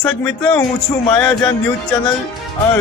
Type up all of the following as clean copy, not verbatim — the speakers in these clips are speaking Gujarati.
દર્શક મિત્રો, હું છું Mayajan news channel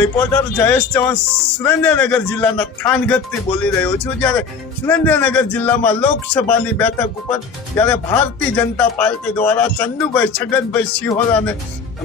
reporter Jayesh Chauhan Surendranagar જિલ્લાના થાનગઢથી બોલી રહ્યો છું। જ્યારે સુરેન્દ્રનગર જિલ્લામાં લોકસભાની બેઠક ઉપર જ્યારે ભારતીય જનતા પાર્ટી દ્વારા ચંદુભાઈ છગનભાઈ સિહોરાને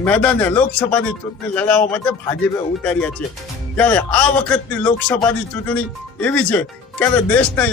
મેદાને લોકસભાની ચૂંટણી લડાવવા માટે ભાજપે ઉતાર્યા છે। ત્યારે આ વખતની લોકસભાની ચૂંટણી એવી છે ત્યારે દેશના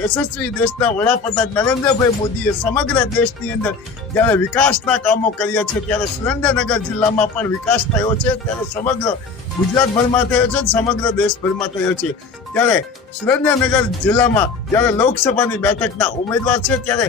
યશસ્વી દેશના વડાપ્રધાન નરેન્દ્રભાઈ મોદીએ સમગ્ર દેશની અંદર જ્યારે વિકાસના કામો કર્યા છે ત્યારે સુરેન્દ્રનગર જિલ્લામાં પણ વિકાસ થયો છે। ત્યારે સમગ્ર ગુજરાતભરમાં થયો છે, સમગ્ર દેશભરમાં થયો છે। ત્યારે સુરેન્દ્રનગર જિલ્લામાં જ્યારે લોકસભાની બેઠકના ઉમેદવાર છે ત્યારે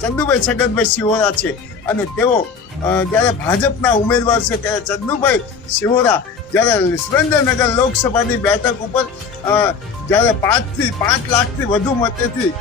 ચંદુભાઈ છગનભાઈ સિહોરા છે અને તેઓ જ્યારે ભાજપના ઉમેદવાર છે ત્યારે ચંદુભાઈ સિહોરા જ્યારે સુરેન્દ્રનગર લોકસભાની બેઠક ઉપર જ્યારે 5 લાખથી વધુ મતેથી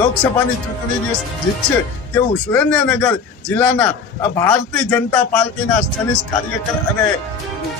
લોકસભાની ચૂંટણી જીતશે તેવું સુરેન્દ્રનગર જિલ્લાના ભારતીય જનતા પાર્ટીના સ્થાનિક કાર્યકર અને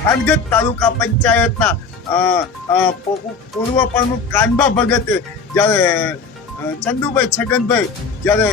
થાનગઢ તાલુકા પંચાયતના પૂર્વ પ્રમુખ કાનબા ભગતે જ્યારે ચંદુભાઈ છગનભાઈ જ્યારે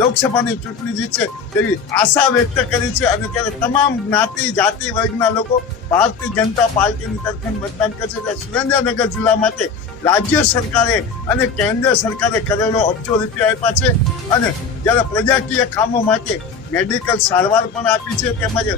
લોકસભાની ચૂંટણી જીતશે તેવી આશા વ્યક્ત કરી છે અને ત્યારે તમામ જ્ઞાતિ જાતિ વર્ગના લોકો ભારતીય જનતા પાર્ટીની તરફે મતદાન કરશે। ત્યારે સુરેન્દ્રનગર જિલ્લા માટે રાજ્ય સરકારે અને કેન્દ્ર સરકારે કરોડો અબજો રૂપિયા આપ્યા છે અને જ્યારે પ્રજાકીય કામો માટે મેડિકલ સારવાર પણ આપી છે તેમજ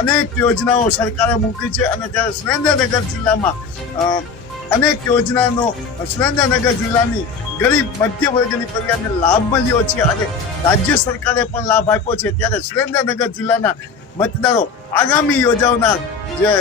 અનેક યોજનાઓ સરકારે મૂકી છે અને ત્યારે સુરેન્દ્રનગર જિલ્લામાં અનેક યોજનાનો સુરેન્દ્રનગર જિલ્લાની ગરીબ મધ્ય વર્ગની પરિવારને લાભ મળ્યો છે અને રાજ્ય સરકારે પણ લાભ આપ્યો છે। ત્યારે સુરેન્દ્રનગર જિલ્લાના મતદારો આગામી યોજાનાર જે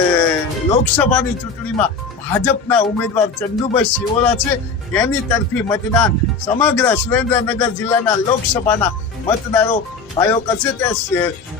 લોકસભાની ચૂંટણીમાં ભાજપના ઉમેદવાર ચંદુભાઈ સિહોરા છે તેની તરફી મતદાન સમગ્ર સુરેન્દ્રનગર જિલ્લાના લોકસભાના મતદારો ભાઈઓ કરશે।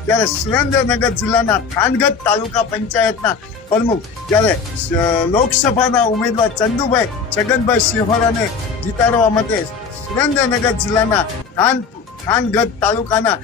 ત્યારે સુરેન્દ્રનગર જિલ્લાના થાનગઢ તાલુકા પંચાયતના પ્રમુખ જ્યારે લોકસભાના ઉમેદવાર ચંદુભાઈ છગનભાઈ સિહોરાને જીતાડવા માટે સુરેન્દ્રનગર જિલ્લાના થાનગઢ તાલુકાના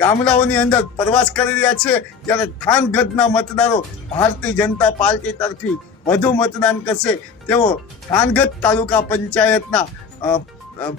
ગામડાઓની અંદર પ્રવાસ કરી રહ્યા છે। ત્યારે થાનગઢના મતદારો ભારતીય જનતા પાર્ટી તરફી વધુ મતદાન કરશે તેઓ થાનગઢ તાલુકા પંચાયતના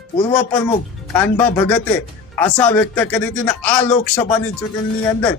પૂર્વ પ્રમુખ કાનબા ભગતે આશા વ્યક્ત કરી હતી અને આ લોકસભાની ચૂંટણીની અંદર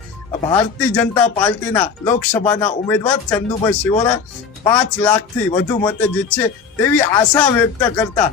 ભારતીય જનતા પાર્ટીના લોકસભાના ઉમેદવાર ચંદુભાઈ સિહોરા 5 લાખથી વધુ મતે જીતશે તેવી આશા વ્યક્ત કરતા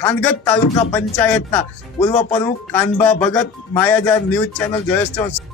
થાનગઢ તાલુકા પંચાયતના પૂર્વ પ્રમુખ કાનબા ભગત માયાજાર ન્યૂઝ ચેનલ જયેશ ચૌહાણ।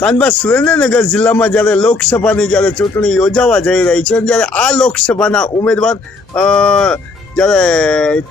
કાનબા, સુરેન્દ્રનગર જિલ્લામાં જ્યારે લોકસભાની જ્યારે ચૂંટણી યોજાવા જઈ રહી છે જ્યારે આ લોકસભાના ઉમેદવાર જ્યારે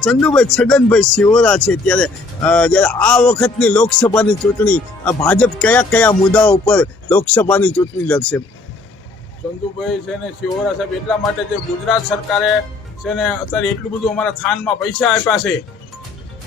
ચંદુભાઈ છગનભાઈ સિહોરા છે ત્યારે જ્યારે આ વખતની લોકસભાની ચૂંટણી ભાજપ કયા મુદ્દાઓ ઉપર લોકસભાની ચૂંટણી લડશે? ચંદુભાઈ છે ને સિહોરા સાહેબ એટલા માટે જે ગુજરાત સરકારે છે ને અત્યારે એટલું બધું અમારા થાનમાં પૈસા આપ્યા છે,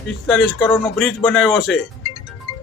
45 કરોડનો બ્રિજ બનાવ્યો છે,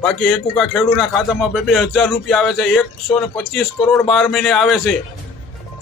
બાકી એકુકા ખેડૂતના ખાતામાં 2,000 રૂપિયા આવે છે, 125 કરોડ 12 મહિને આવે છે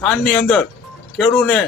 થાનની અંદર ખેડૂને।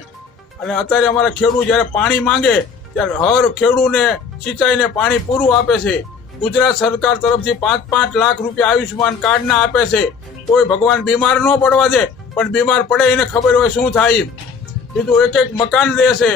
અને અત્યારે અમારા ખેડૂત જ્યારે પાણી માંગે ત્યારે હર ખેડૂને સિંચાઈને પાણી પૂરું આપે છે। ગુજરાત સરકાર તરફથી 5 લાખ રૂપિયા આયુષ્યમાન કાર્ડના આપે છે। કોઈ ભગવાન બીમાર ન પડવા દે પણ બીમાર પડે એને ખબર હોય શું થાય કીધું। એક મકાન દેશે,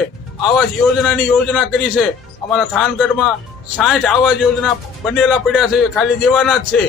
આવાસ યોજનાની યોજના કરી છે। અમારા થાનગઢમાં 60 આવાસ યોજના બનેલા પડ્યા છે, ખાલી દેવાના જ છે।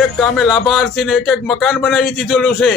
એક ગામે લાભાર્થીને એક મકાન બનાવી દીધેલું છે।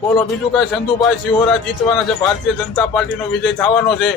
બોલો બીજું કાંઈ? ચંદુભાઈ સિહોરા જીતવાના છે, ભારતીય જનતા પાર્ટીનો વિજય થવાનો છે,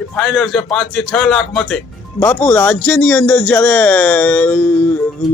એ ફાઇનલ છે 5 થી 6 લાખ મતે। બાપુ, રાજ્યની અંદર જ્યારે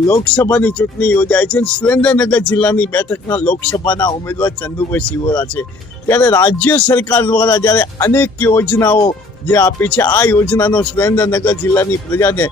લોકસભાની ચૂંટણી યોજાય છે, સુરેન્દ્રનગર જિલ્લાની બેઠકના લોકસભાના ઉમેદવાર ચંદુભાઈ સિહોરા છે ત્યારે રાજ્ય સરકાર દ્વારા જ્યારે અનેક યોજનાઓ જે આપી છે આ યોજનાનો સુરેન્દ્રનગર જિલ્લાની પ્રજાને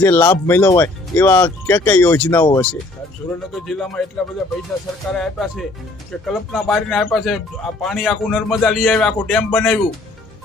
જે લાભ મળ્યો હોય એવા કયા યોજનાઓ હશે? સુરેન્દ્રનગર જિલ્લામાં એટલા બધા પૈસા સરકારે આપ્યા છે કે કલ્પના બારીને આપ્યા છે। આ પાણી આખું નર્મદા લઈ આવ્યા, આખું ડેમ બનાવ્યું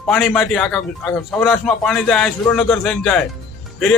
પાણી માટે, આખા સૌરાષ્ટ્રમાં પાણી જાય, અહીં સુરેન્દ્રનગર થઈને જાય,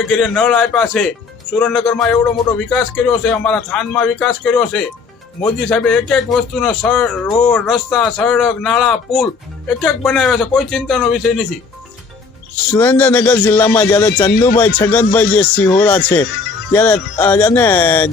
ઘરે નળ આપ્યા છે। સુરેન્દ્રનગરમાં એવડો મોટો વિકાસ કર્યો છે, અમારા થાનમાં વિકાસ કર્યો છે। મોદી સાહેબે એક વસ્તુનો રોડ, રસ્તા, સડક, નાળા, પુલ એક બનાવ્યા છે, કોઈ ચિંતાનો વિષય નથી। સુરેન્દ્રનગર જિલ્લામાં જ્યારે ચંદુભાઈ છગનભાઈ જે સિહોરા છે ત્યારે અને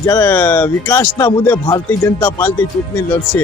જ્યારે વિકાસના મુદ્દે ભારતીય જનતા પાર્ટી ચૂંટણી લડશે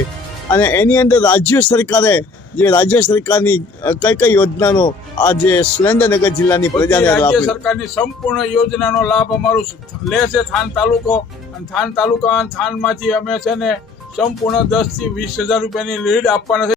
અને એની અંદર રાજ્ય સરકારે જે રાજ્ય સરકારની કઈ કઈ યોજનાનો આ જે સુરેન્દ્રનગર જિલ્લાની બધી પ્રજાને લાભ રાજ્ય મળ્યો? સરકારની સંપૂર્ણ યોજનાનો લાભ અમારું લે છે થાન તાલુકો, અને થાન તાલુકા થાનમાંથી અમે છે ને સંપૂર્ણ 10 થી 20 હજાર રૂપિયાની લીડ આપવાના છે.